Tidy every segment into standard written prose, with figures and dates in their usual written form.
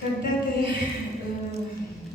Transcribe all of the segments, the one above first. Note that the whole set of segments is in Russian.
Когда-то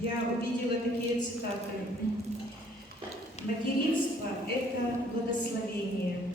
я увидела такие цитаты. Материнство – это благословение.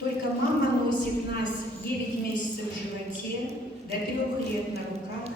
Только мама носит нас 9 месяцев в животе, до 3 лет на руках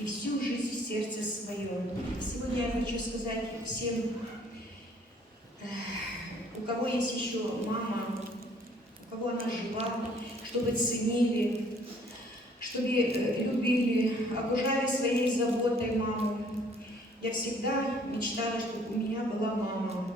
и всю жизнь в сердце своем. Сегодня я хочу сказать всем, у кого есть еще мама, у кого она жива, чтобы ценили, чтобы любили, окружали своей заботой маму. Я всегда мечтала, чтобы у меня была мама.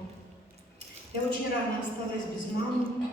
Я очень рано осталась без мамы.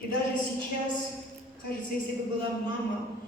И даже сейчас, кажется, если бы была мама,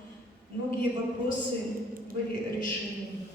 многие вопросы были решены.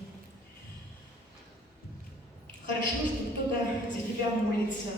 Хорошо, что кто-то за тебя молится,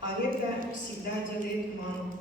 а это всегда делает мама.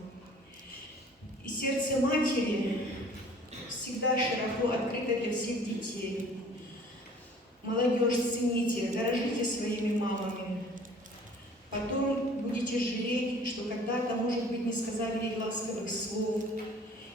И сердце матери всегда широко открыто для всех детей. Молодежь, цените, дорожите своими мамами. Потом будете жалеть, что когда-то, может быть, не сказали ей ласковых слов,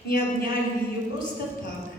не обняли ее просто так.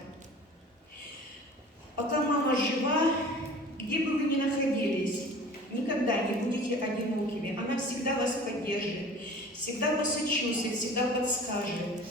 Пока мама жива, где бы вы ни находились, никогда не будете одинокими. Она всегда вас поддержит, всегда посочувствует, всегда подскажет.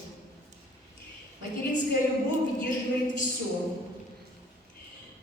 Материнская любовь выдерживает все.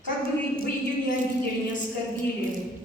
Как бы вы ее не обидели, не оскорбили,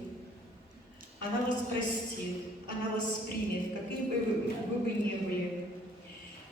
она вас простит, она вас примет, каким бы вы ни были.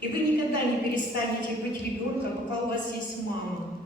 И вы никогда не перестанете быть ребенком, пока у вас есть мама.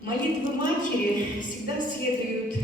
Молитвы матери всегда следуют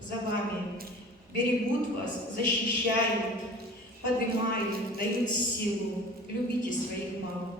за вами, берегут вас, защищают, поднимают, дают силу. Любите своих мам.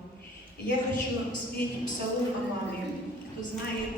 И я хочу спеть псалом о маме. Кто знает,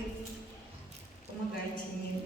помогайте мне.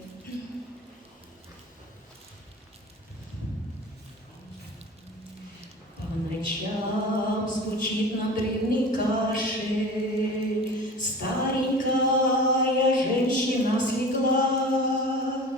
По ночам звучит надрывный кашель, старенькая женщина слегла.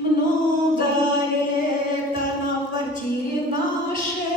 Много лет она в квартире нашей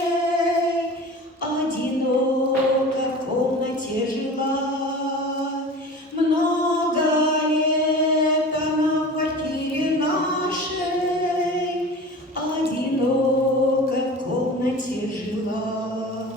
одиноко в комнате жила. Много лет она в квартире нашей одиноко в комнате жила.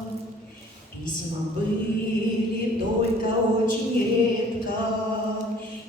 Письма были только очень редко,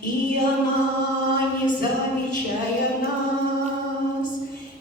и она, не замечая нас,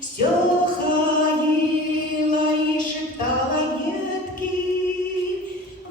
все ходила и шептала: детки,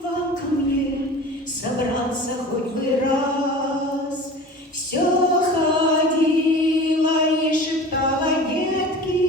вам ко мне собраться хоть бы раз. Все ходила и шептала: детки,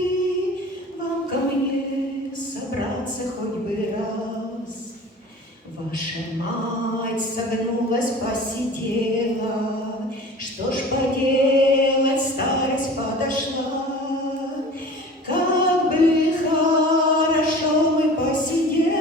вам ко мне собраться хоть бы раз. Ваша мать согнулась, посидела, что ж поделать, старость подошла. Как бы хорошо мы посидели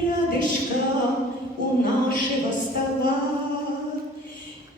рядышком у нашего стола.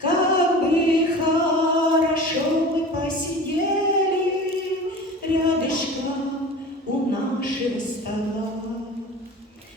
Как бы хорошо мы посидели рядышком у нашего стола.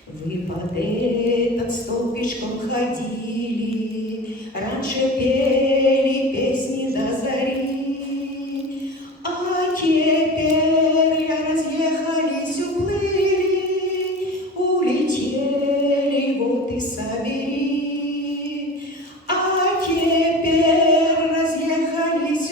Вы под этот стол пешком ходили, раньше пели песни до зари, а теперь разъехались, уплыли, улетели, вот и собери. А теперь разъехались,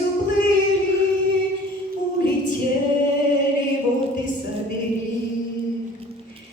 уплыли, улетели, вот и собери.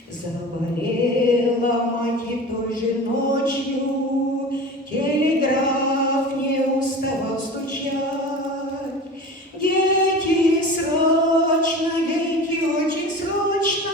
Заболела мать и той же ночью, телеграф не уставал стучать. Дети, срочно, дети, очень срочно,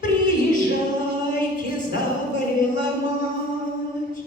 приезжайте, заболела мать.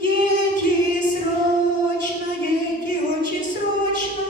Дети, срочно, дети, очень срочно,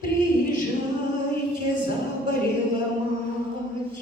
приезжайте, заболела мать.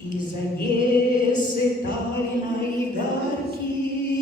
Из Одессы, Таллина и Игарки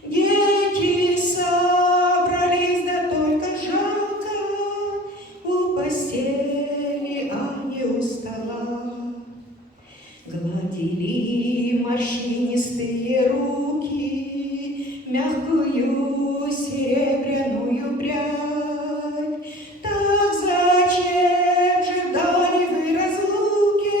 морщинистые руки, мягкую серебряную прядь. Так зачем же дали вы разлуки,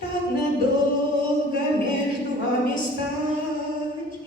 так надолго между вами стать?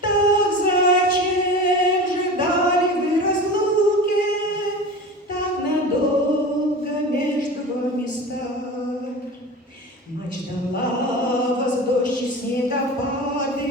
Так зачем же дали вы разлуки, так надолго между вами стать? Мать ждала вас дождь и снегопады,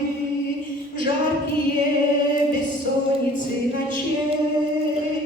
в жаркие бессонницы ночей.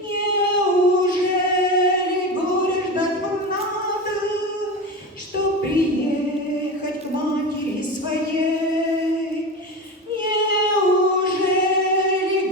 Неужели горе ждать вам надо, чтоб приехать к матери своей? Неужели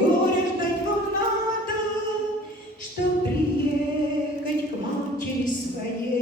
горе ждать вам надо, чтоб приехать к матери своей?